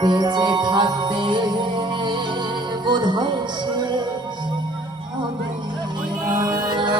বেঁচে থাকতে বোধহয় শেষ হবে না।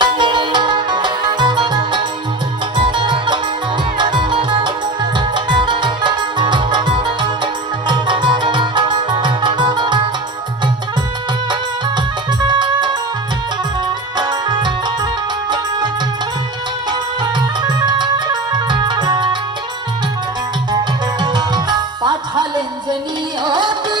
পাঠালেন যে নিয়তি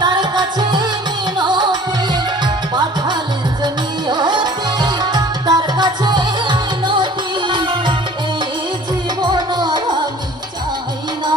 তার কাছে মিনতি, পাঠালেন যে নিয়তি তার কাছে মিনতি, এই জীবন আমি চাই না।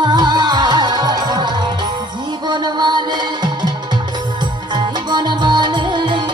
জীবন মানে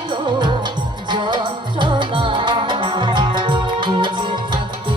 তো যন্ত্রণা, বেঁচে থাকতে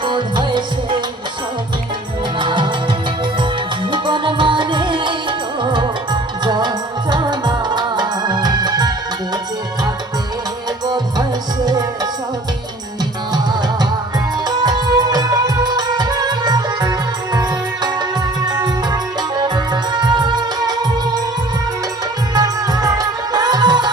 বোধহয় শেষ হবে না। জীবন মানে তো যন্ত্রণা, বেঁচে থাকতে বোধহয় শেষ হবে না।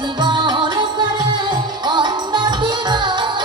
জীবন করে অন্যটির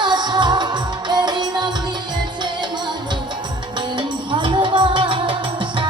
আশা, এরই নাম দিয়েছে মানুষ প্রেম ভালোবাসা।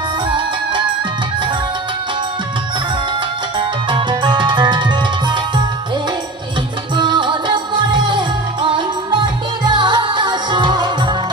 একটি জীবন করে অন্যটির আশা,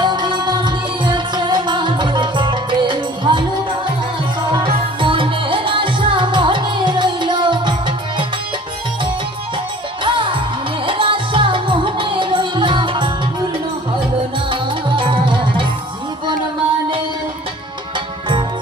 এরই নাম দিয়েছে মানুষ প্রেম ভালোবাসা। মনের আশা মনে রইল,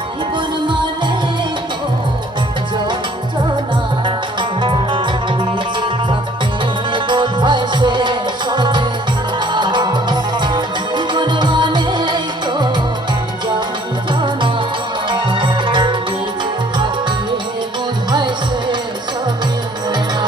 জীবন মানে তো যন্ত্রণা, বেঁচে থাকতে বোধহয় শেষ হবে না। জীবন মানে তো যন্ত্রণা, বেঁচে থাকতে বোধহয় শেষ হবে না।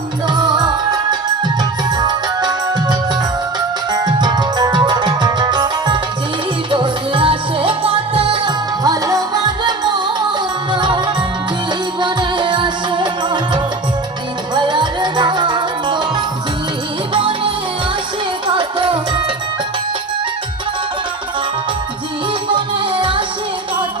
জীবনে আসে কত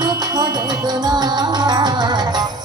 দুঃখ বেদনা,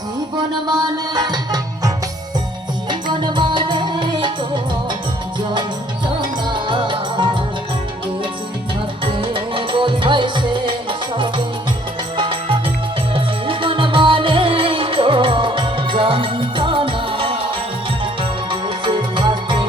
জীবন মানে তো যন্ত্রণা, বেঁচে থাকতে বোধহয় শেষ হবে। জীবন মানে তো যন্ত্রণা, বেঁচে থাকতে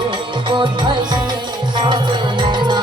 বোধহয় শেষ হবে না।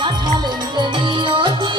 পাঠালেন যে নিয়তি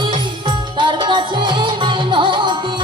তার কাছে মিনতি,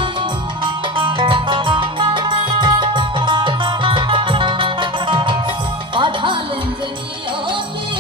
পাঠালেন যে নিয়তি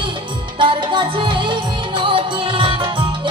তার কাছে মিনতি,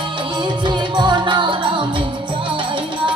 এই জীবন আমি চাই না।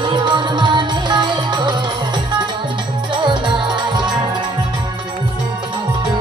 জীবন মানে তো যন্ত্রণা, বেঁচে থাকতে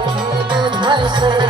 বোধহয় শেষ